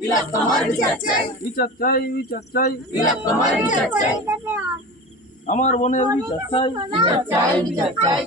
তিলোত্তমার বিচার চাই, বিচার চাই, বিচার চাই, তিলোত্তমার বিচার চাই, আমার বোনের বিচার চাই, বিচার চাই, বিচার চাই,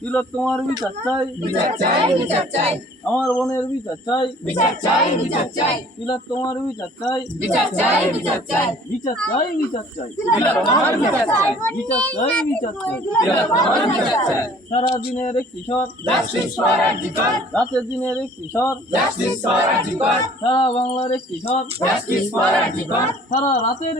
তিলোত্তমার বিচার চাই, বিচার চাই, বিচার চাই, আমার বোনের বিচার চাই, বিচার চাই, বিচার চাই, তিলোত্তমার বিচার চাই, বিচার চাই, বিচার চাই, বিচার চাই, বিচার চাই, তিলোত্তমার বিচার চাই, বিচার চাই, বিচার চাই, তিলোত্তমার বিচার চাই, সারা দিনের একটি স্বর, জাস্টিস ফর আরজিকর, রাতের দিনের একটি স্বর, জাস্টিস ফর আরজিকর, সারা বাংলার একটি স্বর, জাস্টিস ফর আরজিকর, সারা রাতের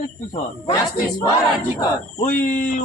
একটি স্বর। Justice for RG Kar, we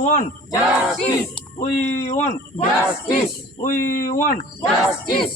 want justice, we want justice, we want justice,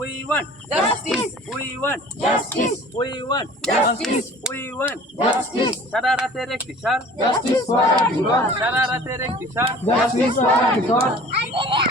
we want justice, we want justice, we want justice, we want justice, সারা রাতের একটি স্বর, জাস্টিস ফর আরজিকর, সারা রাতের একটি স্বর, জাস্টিস ফর আরজিকর,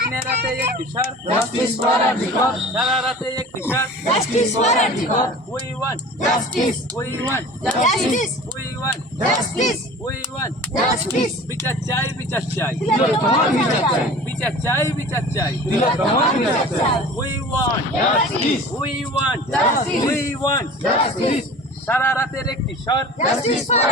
দিনের রাতে একটি স্বর, জাস্টিস ফর আরজিকর, সারা রাতে একটি স্বর। Justice for RG Kar, we want justice, we want justice, we want justice, we want justice, বিচার চাই, বিচার চাই, তিলোত্তমার বিচার চাই, বিচার চাই, বিচার চাই, তিলোত্তমার বিচার চাই, we want justice, we want Justice. We want justice, সারা রাতের একটি স্বর, জাস্টিস ফর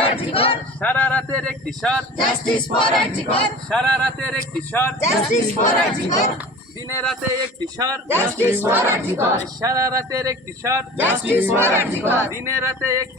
আরজিকর, সারা রাতের একটি স্বর, জাস্টিস ফর আরজিকর, সারা রাতের একটি স্বর, জাস্টিস ফর আরজিকর, দিনে রাতে একটি স্বর, জাস্টিস ফর আরজিকর, সারা রাতের একটি স্বর, জাস্টিস ফর আরজিকর, দিনে রাতে একটি